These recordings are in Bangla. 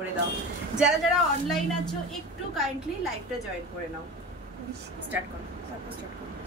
করে দাও। যারা যারা অনলাইন আছো একটু কাইন্ডলি লাইভটা জয়েন করে নাও। স্টার্ট করো।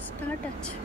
স্টার্ট আছে।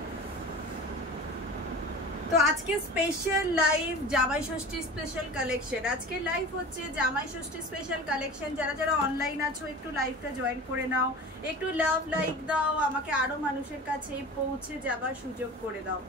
তো আজকে স্পেশাল লাইভ জামাই ষষ্ঠী স্পেশাল কালেকশন। আজকে লাইভ হচ্ছে জামাই ষষ্ঠী স্পেশাল কালেকশন। যারা যারা অনলাইন আছো একটু লাইভটা জয়েন করে নাও, একটু লাভ লাইক দাও, আমাকে আরো মানুষের কাছে পৌঁছে যাবার সুযোগ করে দাও।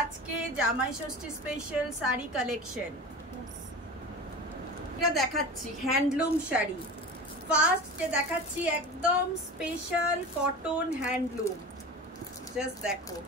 আজকে জামাই ষষ্ঠী স্পেশাল শাড়ি কালেকশন এটা দেখাচ্ছি, হ্যান্ডলুম শাড়ি। ফার্স্ট দেখাচ্ছি একদম স্পেশাল কটন হ্যান্ডলুম। জাস্ট দেখো,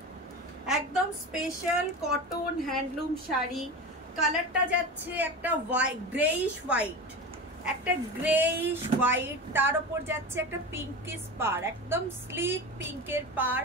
একদম স্পেশাল কটন হ্যান্ডলুম শাড়ি। কালারটা যাচ্ছে একটা গ্রেইশ হোয়াইট, একটা গ্রেইশ হোয়াইট, তার উপর যাচ্ছে একটা পিঙ্কিশ পার, একদম স্লিক পিঙ্কের পার।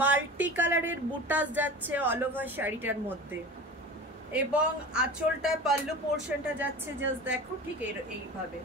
মাল্টি কালারের বুটাস যাচ্ছে অল ওভার শাড়িটার মধ্যে, এবং আঁচলটা পাল্লু পোর্শনটা যাচ্ছে জাস্ট দেখো ঠিক এইভাবে।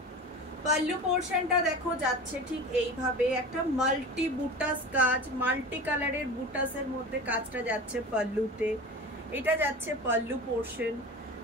পাল্লু পোর্শনটা দেখো যাচ্ছে ঠিক এইভাবে, একটা মাল্টি বুটাস কাজ, মাল্টি কালারের বুটাসের মধ্যে কাজটা যাচ্ছে পাল্লুতে। এটা যাচ্ছে pallu portion,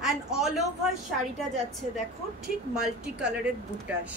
and all over শাড়িটা যাচ্ছে দেখো ঠিক মাল্টি কালারের বুটাস,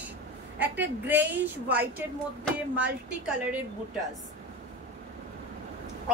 একটা গ্রেইশ হোয়াইটের মধ্যে মাল্টি কালারের বুটাস।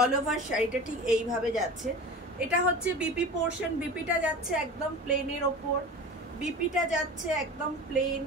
অল ওভার শাড়িটা ঠিক এইভাবে যাচ্ছে। এটা হচ্ছে বিপি পোর্শন। বিপিটা যাচ্ছে একদম প্লেনের ওপর, বিপিটা যাচ্ছে একদম প্লেন,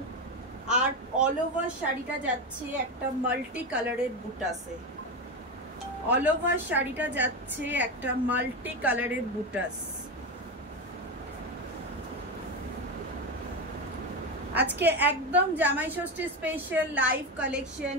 আর অল ওভার শাড়িটা যাচ্ছে একটা মাল্টি কালারের বুটাসে। অল ওভার শাড়িটা যাচ্ছে একটা মাল্টি কালারের বুটাস। আজকে একদম Jamai Shashthi special live collection,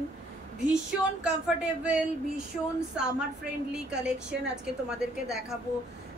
ভীষণ কমফোর্টেবল, ভীষণ সামার ফ্রেন্ডলি কালেকশন আজকে তোমাদেরকে দেখাবো।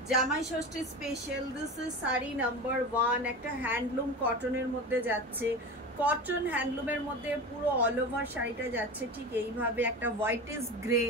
Jamai Shashthi special, this is sari number 1। একটা হ্যান্ডলুম কটনের মধ্যে যাচ্ছে, কটন হ্যান্ডলুমের মধ্যে পুরো অল ওভার শাড়িটা যাচ্ছে ঠিক এইভাবে, একটা হোয়াইটিশ গ্রে,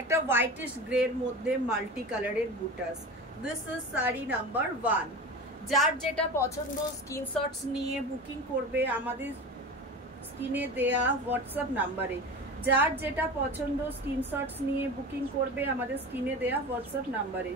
একটা হোয়াইটিশ গ্রের মধ্যে মাল্টি কালারের বুটাস। This is sari number 1। যার যেটা পছন্দ স্ক্রিনশটস নিয়ে বুকিং করবে আমাদের স্ক্রিনে দেয়া হোয়াটসঅ্যাপ নাম্বারে। যার যেটা পছন্দ স্ক্রিনশটস নিয়ে বুকিং করবে আমাদের স্ক্রিনে দেয়া হোয়াটসঅ্যাপ নাম্বারে।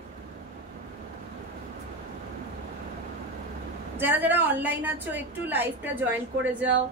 যারা যারা অনলাইন আছো একটু লাইভটা জয়েন করে যাও।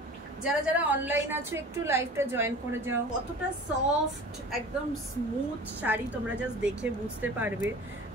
যারা যারা অনলাইন আছো একটু লাইভটা জয়েন করে যাও। কতটা সফট, একদম স্মুথ শাড়ি তোমরা জাস্ট দেখে বুঝতে পারবে।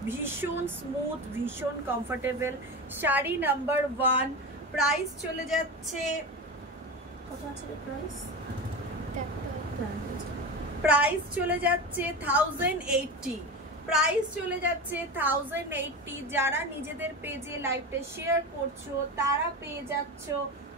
ভীষণ স্মুথ, ভীষণ কমফোর্টেবল। শাড়ি নাম্বার 1। প্রাইস চলে যাচ্ছে, কত আছে প্রাইস? প্রাইস চলে যাচ্ছে 1080। প্রাইস চলে যাচ্ছে 1080। যারা নিজেদের পেজে লাইভটা শেয়ার করছো তারা পেয়ে যাচ্ছ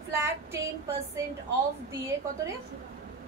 ফ্ল্যাট 10% অফ দিয়ে। কত রে?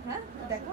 হ্যাঁ দেখো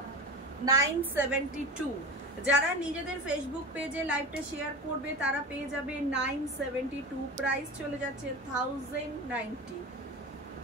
972। যারা নিজেদের ফেসবুক পেজে লাইভটা শেয়ার করবে তারা পেয়ে যাবে 972। প্রাইস চলে যাচ্ছে 1090।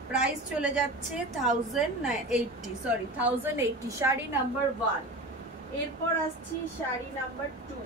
প্রাইস চলে যাচ্ছে 1080, সরি 1080। শাড়ি নাম্বার 1। এরপর আসছি শাড়ি নাম্বার 2।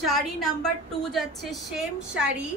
শাড়ি নাম্বার 2 যাচ্ছে সেম শাড়ি,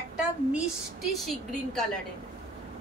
একটা মিষ্টি সি গ্রিন কালারের।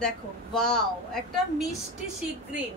দেখো ওয়াও, একটা মিষ্টি সি গ্রিন।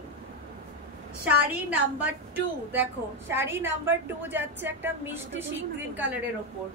শাড়ি নাম্বার 2 দেখো, শাড়ি নাম্বার 2 যাচ্ছে একটা মিষ্টি সি গ্রিন কালারের ওপর।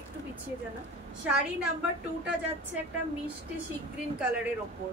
একটু পিছিয়ে জানা। শাড়ি নাম্বার 2টা যাচ্ছে একটা মিষ্টি সি গ্রিন কালারের ওপর।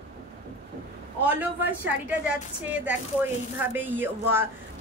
অল ওভার শাড়িটা যাচ্ছে দেখো এইভাবে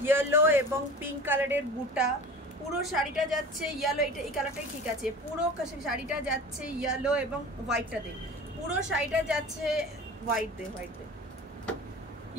ইয়েলো এবং পিঙ্ক কালারের বুটা। পুরো শাড়িটা যাচ্ছে ইয়েলো, এটা এই কালারটাই ঠিক আছে। পুরো শাড়িটা যাচ্ছে ইয়েলো এবং হোয়াইটটা দে, পুরো শাড়িটা যাচ্ছে হোয়াইট দে, হোয়াইট দে,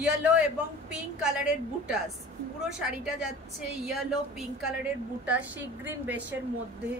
ইয়েলো এবং পিঙ্ক কালারের বুটাস। পুরো শাড়িটা যাচ্ছে ইয়েলো পিঙ্ক কালারের বুটাস সি গ্রিন বেশের মধ্যে।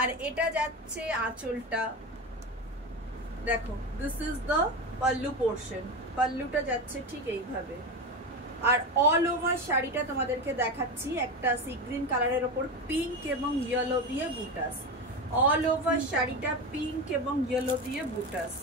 আর এটা যাচ্ছে আঁচলটা দেখো, this is the pallu portion. পাল্লুটা যাচ্ছে ঠিক এইভাবে। আর অল ওভার শাড়িটা তোমাদেরকে দেখাচ্ছি, একটা সি গ্রিন কালারের ওপর পিঙ্ক এবং ইয়েলো দিয়ে বুটাস। অল ওভার শাড়িটা পিঙ্ক এবং ইয়েলো দিয়ে বুটাস।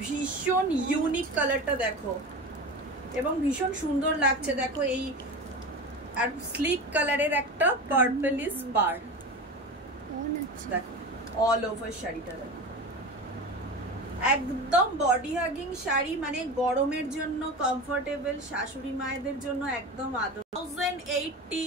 ভীষণ ইউনিক কালারটা দেখো, এবং ভীষণ সুন্দর লাগছে দেখো। এই আর স্লিক কালারের একটা পার্পলিশ বার দেখো। অল ওভার শাড়িটা দেখো, একদম বডি হাগিং শাড়ি, মানে গরমের জন্য কমফোর্টেবল, শাশুড়ি মায়েদের জন্য একদম আদর। 1080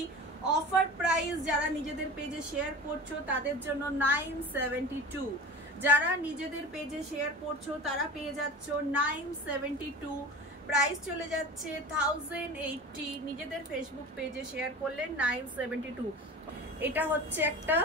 অফার প্রাইস। যারা নিজেদের পেজে শেয়ার করছো তাদের জন্য 972। যারা নিজেদের পেজে শেয়ার করছো তারা পেয়ে যাচ্ছ 972, প্রাইস চলে যাচ্ছে 1080, নিজেদের ফেসবুক পেজে শেয়ার করলে 972। এটা হচ্ছে একটা,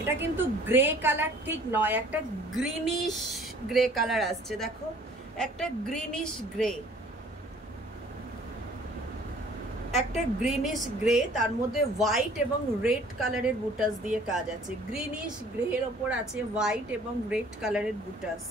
এটা কিন্তু গ্রে কালার ঠিক নয়, একটা গ্রিনিশ গ্রে কালার আসছে, দেখো একটা গ্রিনিশ গ্রে, একটা গ্রিনিশ গ্রে, তার মধ্যে হোয়াইট এবং রেড কালারের বুটাস দিয়ে কাজ আছে। গ্রিনিশ গ্রে এর ওপর আছে হোয়াইট এবং রেড কালারের বুটাস।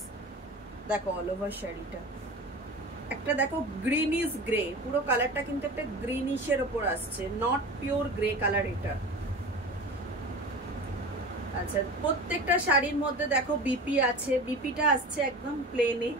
দেখো অল ওভার শাড়িটা একটা, দেখো গ্রিনিশ গ্রে, পুরো কালারটা কিন্তু একটা গ্রিনিশের ওপর আসছে, নট পিওর গ্রে কালার এটা। আচ্ছা, প্রত্যেকটা শাড়ির মধ্যে দেখো বিপি আছে, বিপিটা আসছে একদম প্লেনে,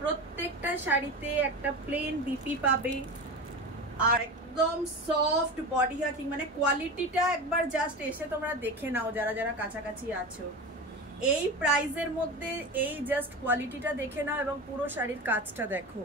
প্রত্যেকটা শাড়িতে একটা প্লেন বিপি পাবে, আর একদম সফট বডি হাকিং, মানে কোয়ালিটিটা একবার জাস্ট এসে তোমরা দেখে নাও যারা যারা কাছাকাছি আছো। এই প্রাইজের মধ্যে এই জাস্ট কোয়ালিটিটা দেখে নাও এবং পুরো শাড়ির কাজটা দেখো।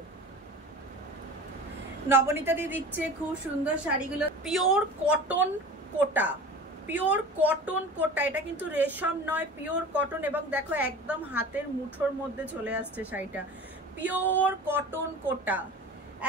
নবনীতা দি দিচ্ছে খুব সুন্দর শাড়িগুলো, পিওর কটন কোটা, পিওর কটন কোটা, এটা কিন্তু রেশম নয়, পিওর কটন, এবং দেখো একদম হাতের মুঠোর মধ্যে চলে আসছে শাড়িটা, পিওর কটন কোটা,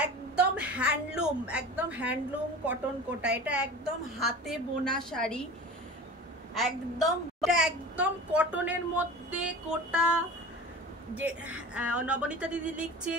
একদম হ্যান্ডলুম, একদম হ্যান্ডলুম কটন কোটা, এটা একদম হাতে বোনা শাড়ি, একদম এটা একদম কটনের মধ্যে কোটা। যে নবনীতা দিদি লিখছে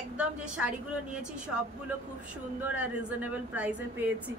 একদম যে শাড়িগুলো নিয়েছি সবগুলো খুব সুন্দর আর রিজনেবল প্রাইসে পেয়েছি।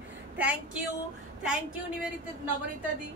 থ্যাংক ইউ নিবেদিতা, নবনীতা দি।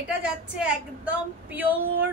এটা যাচ্ছে একদম পিওর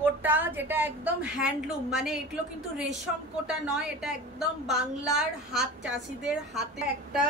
কোটা, যেটা একদম হ্যান্ডলুম, মানে এগুলো কিন্তু রেশম কোটা নয়, এটা একদম বাংলার হাত চাষিদের হাতে, একটা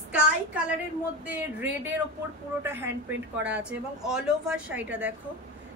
স্কাই কালারের মধ্যে রেডের ওপর পুরোটা হ্যান্ড পেন্ট করা আছে, এবং অল ওভার শাড়িটা দেখো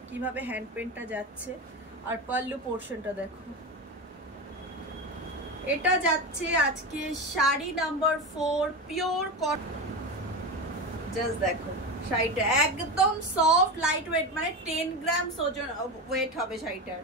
কিভাবে হ্যান্ড পেন্টটা যাচ্ছে, আর পাল্লু পোর্শনটা দেখো। এটা যাচ্ছে আজকে sari number 4, pure cotton. Just দেখো শাড়িটা একদম সফট লাইট ওয়েট, মানে 10 গ্রাম ওজন ওয়েট হবে শাড়িটার।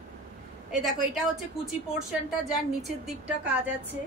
এই দেখো এটা হচ্ছে কুচি পোর্শনটা, যার নিচের দিকটা কাজ আছে,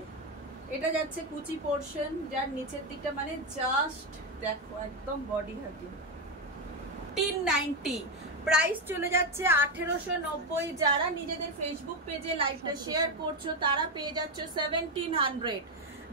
এটা যাচ্ছে কুচি পোর্শন যার নিচের দিকটা, মানে জাস্ট দেখো একদম বডি হাগিং। 390, প্রাইস চলে যাচ্ছে 1890। যারা নিজেদের ফেসবুক পেজে লাইভটা শেয়ার করছো তারা পেয়ে যাচ্ছ 1700।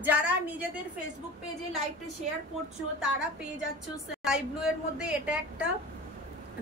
যারা নিজেদের ফেসবুক পেজে লাইভটা শেয়ার করছো তারা পেয়ে যাচ্ছ স্কাই ব্লু এর মধ্যে, এটা একটা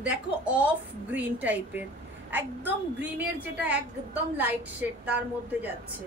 দেখো অফ গ্রিন টাইপের, একদম গ্রিনের যেটা একদম লাইট শেড তার মধ্যে যাচ্ছে,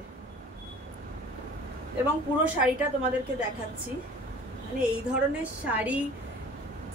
এবং পুরো শাড়িটা তোমাদেরকে দেখাচ্ছি। মানে এই ধরনের শাড়ি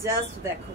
জাস্ট দেখো।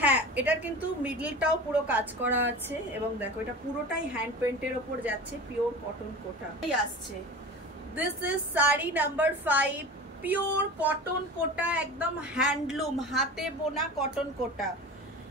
হ্যাঁ, এটার কিন্তু মিডলটাও পুরো কাজ করা আছে, এবং দেখো এটা পুরোটাই হ্যান্ড পেন্টের ওপর যাচ্ছে, পিওর কটন কোটা আসছে। This is sari number 5, pure cotton Kota, একদম হ্যান্ডলুম হাতে বোনা কটন কোটা।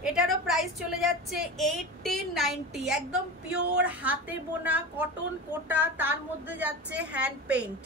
এটারও প্রাইস চলে যাচ্ছে 1890, একদম পিওর হাতে বোনা কটন কোটা, তার মধ্যে যাচ্ছে হ্যান্ড পেন্ট,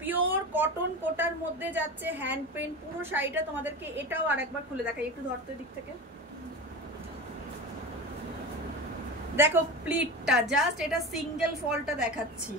পিওর কটন কোটার মধ্যে যাচ্ছে হ্যান্ড পেন্ট। পুরো শাড়িটা তোমাদেরকে এটাও আরেকবার খুলে দেখাই, একটু ধরতে দিক থেকে দেখো প্লিটটা, জাস্ট এটা সিঙ্গেল ফলটা দেখাচ্ছি,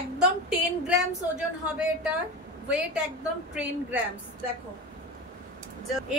একদম 10 গ্রাম ওজন হবে এটার ওয়েট, একদম 10 গ্রাম। দেখো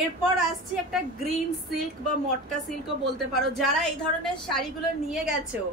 এরপর আসছে একটা গ্রিন সিল্ক বা মটকা সিল্কও বলতে পারো। যারা এই ধরনের শাড়িগুলো নিয়ে গেছো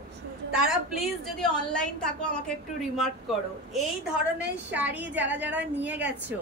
তারা প্লিজ যদি অনলাইন থাকো আমাকে একটু রিমার্ক করো, এই ধরনের শাড়ি যারা যারা নিয়ে গেছো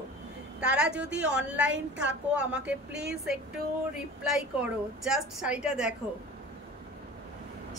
তারা যদি অনলাইন থাকো আমাকে প্লিজ একটু রিপ্লাই করো। জাস্ট শাড়িটা দেখো,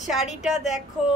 শাড়িটা দেখো,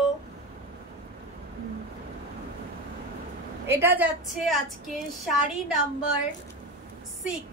এটা যাচ্ছে আজকে শাড়ি নাম্বার 6,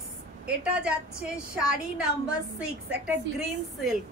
এটা যাচ্ছে শাড়ি নাম্বার 6, একটা গ্রিন সিল্ক,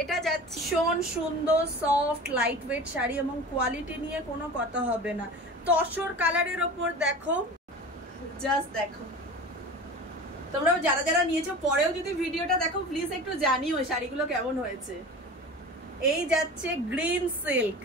এটা যাচ্ছে ভীষণ সুন্দর সফট লাইট ওয়েট শাড়ি, এবং কোয়ালিটি নিয়ে কোনো কথা হবে না। তসর কালারের ওপর দেখো, জাস্ট দেখো, তোমরা যারা যারা নিয়েছো পরেও যদি ভিডিওটা দেখো প্লিজ একটু জানিও শাড়িগুলো কেমন হয়েছে। এই যাচ্ছে গ্রিন সিল্ক,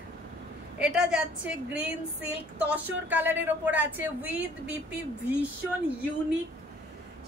এটা যাচ্ছে গ্রিন সিল্ক, তসর কালারের ওপর আছে উইথ বিপি, ভীষণ ইউনিক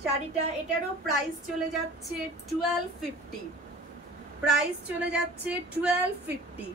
শাড়িটা। এটারও প্রাইস চলে যাচ্ছে 1250, প্রাইস চলে যাচ্ছে 1250।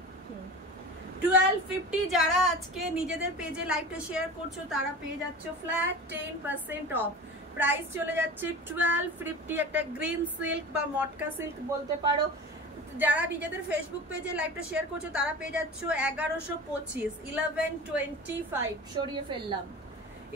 যারা আজকে নিজেদের পেজে লাইভটা শেয়ার করছো তারা পেয়ে যাচ্ছ ফ্ল্যাট 10% অফ, প্রাইস চলে যাচ্ছে 1250, একটা গ্রিন সিল্ক বা মটকা সিল্ক বলতে পারো। যারা নিজেদের ফেসবুক পেজে লাইভটা শেয়ার করছো তারা পেয়ে যাচ্ছ 1125, 1125 সরিয়ে ফেললাম,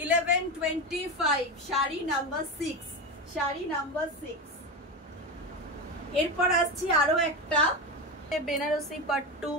1125 শাড়ি নাম্বার 6, শাড়ি নাম্বার 6। এরপর আসছি আরো একটা বেনারসি পাট্টু,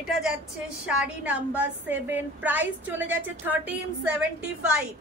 এটা যাচ্ছে শাড়ি নাম্বার 7, প্রাইস চলে যাচ্ছে 1375,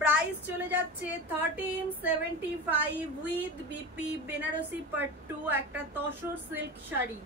প্রাইস চলে যাচ্ছে 1375 উইথ বিপি বেনারসি পাট্টু, একটা তসর সিল্ক শাড়ি,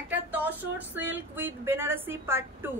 একটা tussar silk with Banarasi pattu,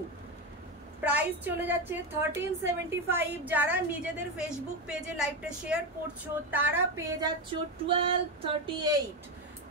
price চলে যাচ্ছে 1375। যারা নিজেদের ফেসবুক পেজে লাইভটা শেয়ার করছো তারা পেয়ে যাচ্ছ 1238,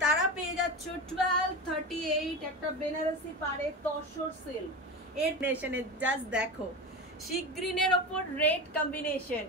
তারা পেয়ে যাচ্ছ 1238, একটা বেনারসি পাড়ে তসর সিল্ক। এর নেশনে জাস্ট দেখো সি গ্রিনের ওপর রেড কম্বিনেশন,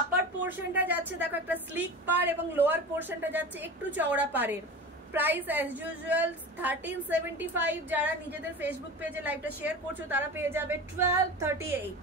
আপার পোর্শনটা যাচ্ছে দেখো একটা স্লিক পাড় এবং লোয়ার পোর্শনটা যাচ্ছে একটু চওড়া পাড়ের। Price as usual 1375। যারা নিজেদের ফেসবুক পেজে লাইভটা শেয়ার করছো তারা পেয়ে যাবে 1238।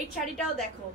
এই শাড়িটাও দেখো,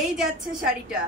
এই যাচ্ছে শাড়িটা,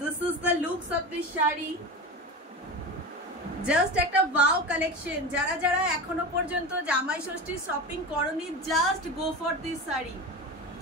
this is the looks of this sari, just একটা ওয়াও কালেকশন। যারা যারা এখনো পর্যন্ত জামাই ষষ্ঠী শপিং করনি, just go for this sari.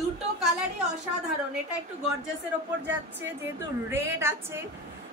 দুটো কালারই অসাধারণ, এটা একটু গর্জাসের ওপর যাচ্ছে যেহেতু রেড আছে,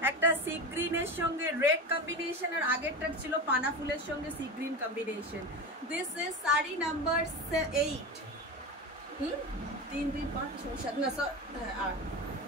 একটা সি গ্রিনের সঙ্গে রেড কম্বিনেশন, আর আগেরটা ছিল পানা ফুলের সঙ্গে sea green combination. This is sari number 8, 3 2 5 6 7 না আর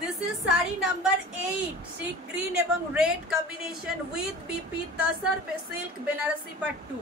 this is sari number 8, sea green এবং red combination with BP tussar silk Banarasi pattu,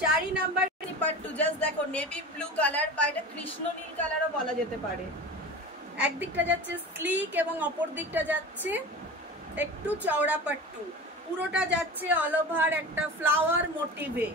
sari number pattu. Just দেখো নেভি ব্লু কালার বা এটা কৃষ্ণ নীল কালারও বলা যেতে পারে। একদিকটা যাচ্ছে স্লিক এবং অপর দিকটা যাচ্ছে একটু চওড়া পাট্টু, পুরোটা যাচ্ছে অল ওভার একটা ফ্লাওয়ার মোটিভে,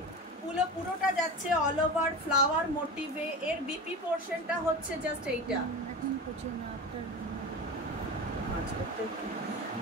পুরোটা যাচ্ছে অল ওভার ফ্লাওয়ার মোটিভে। এর বিপি পোর্শনটা হচ্ছে জাস্ট এইটা,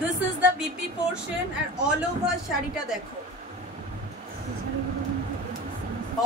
this is the BP portion. আর অল ওভার শাড়িটা দেখো,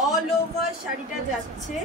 অল ওভার শাড়িটা যাচ্ছে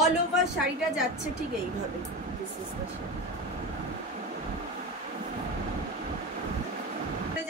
অল ওভার শাড়িটা যাচ্ছে ঠিক এইভাবে।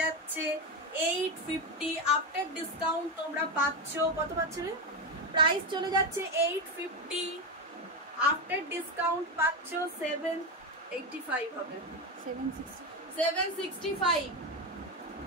যাচ্ছে 850, আফটার ডিসকাউন্ট তোমরা পাচ্ছ কত পাচ্ছ রে? প্রাইস চলে যাচ্ছে 850, আফটার ডিসকাউন্ট পাচ্ছ 785 হবে, 765।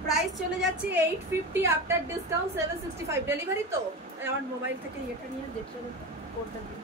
প্রাইস চলে যাচ্ছে 850, আফটার ডিসকাউন্ট 765। ডেলিভারি তো আমার মোবাইল থেকে এটা নিয়ে দেখতে করতে দিই।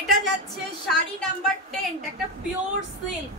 এটা যাচ্ছে শাড়ি নাম্বার 10, একটা পিওর সিল্ক,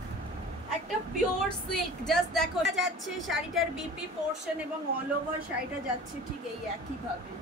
একটা পিওর সিল্ক। জাস্ট দেখো এটা যাচ্ছে শাড়িটার বিপি পোর্শন এবং অল ওভার শাড়িটা যাচ্ছে ঠিক এই একই ভাবে।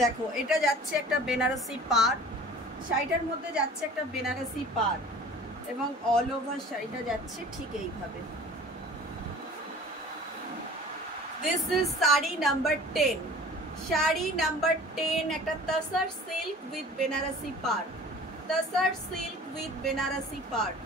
দেখো এটা যাচ্ছে একটা বেনারসি পাড়, শাড়িটার মধ্যে যাচ্ছে একটা বেনারসি পাড় এবং অল ওভার শাড়িটা যাচ্ছে ঠিক এইভাবে। This is sari number 10, sari number 10, একটা তসর সিল্ক উইথ বেনারসি পাড়, তসর সিল্ক উইথ বেনারসি পাড়,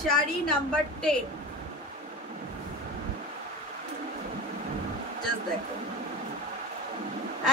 শাড়ি নাম্বার 10। জাস্ট দেখো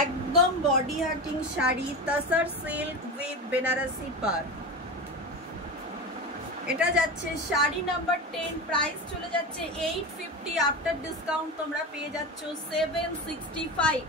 একদম body hurting sari, tussar silk with Banarasi পাড়। এটা যাচ্ছে শাড়ি নাম্বার 10, প্রাইস চলে যাচ্ছে 850, আফটার ডিসকাউন্ট তোমরা পেয়ে যাচ্ছ 765।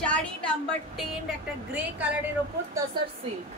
শাড়ি নাম্বার 10, একটা গ্রে কালারের ওপর তসর সিল্ক।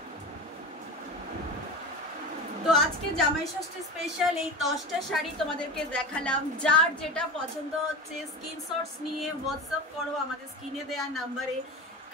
তো আজকে জামাই ষষ্ঠী স্পেশাল এই 10টা শাড়ি তোমাদেরকে দেখালাম। যার যেটা পছন্দ হচ্ছে স্ক্রিনশটস নিয়ে হোয়াটসঅ্যাপ করো আমাদের স্ক্রিনে দেওয়া নাম্বারে।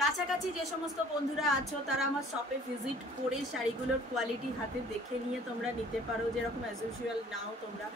কাছাকাছি যে সমস্ত বন্ধুরা আছো তারা আমার শপে ভিজিট করে শাড়িগুলোর কোয়ালিটি হাতে দেখে নিয়ে তোমরা নিতে পারো, যেরকম অ্যাজ ইউজুয়াল নাও তোমরা।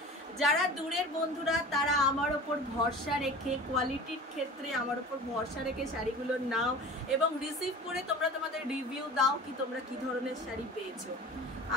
যারা দূরের বন্ধুরা তারা আমার ওপর ভরসা রেখে, কোয়ালিটির ক্ষেত্রে আমার ওপর ভরসা রেখে শাড়িগুলো নাও এবং রিসিভ করে তোমরা তোমাদের রিভিউ দাও কি তোমরা কি ধরনের শাড়ি পেয়েছো।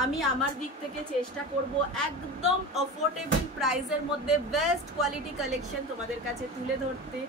আমি আমার দিক থেকে চেষ্টা করব একদম অফোর্ডেবল প্রাইসের মধ্যে বেস্ট কোয়ালিটি কালেকশন তোমাদের কাছে তুলে ধরতে।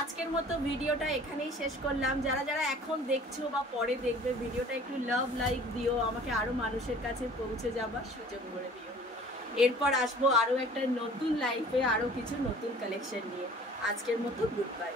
আজকের মতো ভিডিওটা এখানেই শেষ করলাম। যারা যারা এখন দেখছো বা পরে দেখবে ভিডিওটা একটু লাভ লাইক দিও, আমাকে আরো মানুষের কাছে পৌঁছে যাবার সুযোগ করে দিও। এরপর আসবো আরো একটা নতুন লাইফে, আরো কিছু নতুন কালেকশন নিয়ে। আজকের মতো গুড বাই।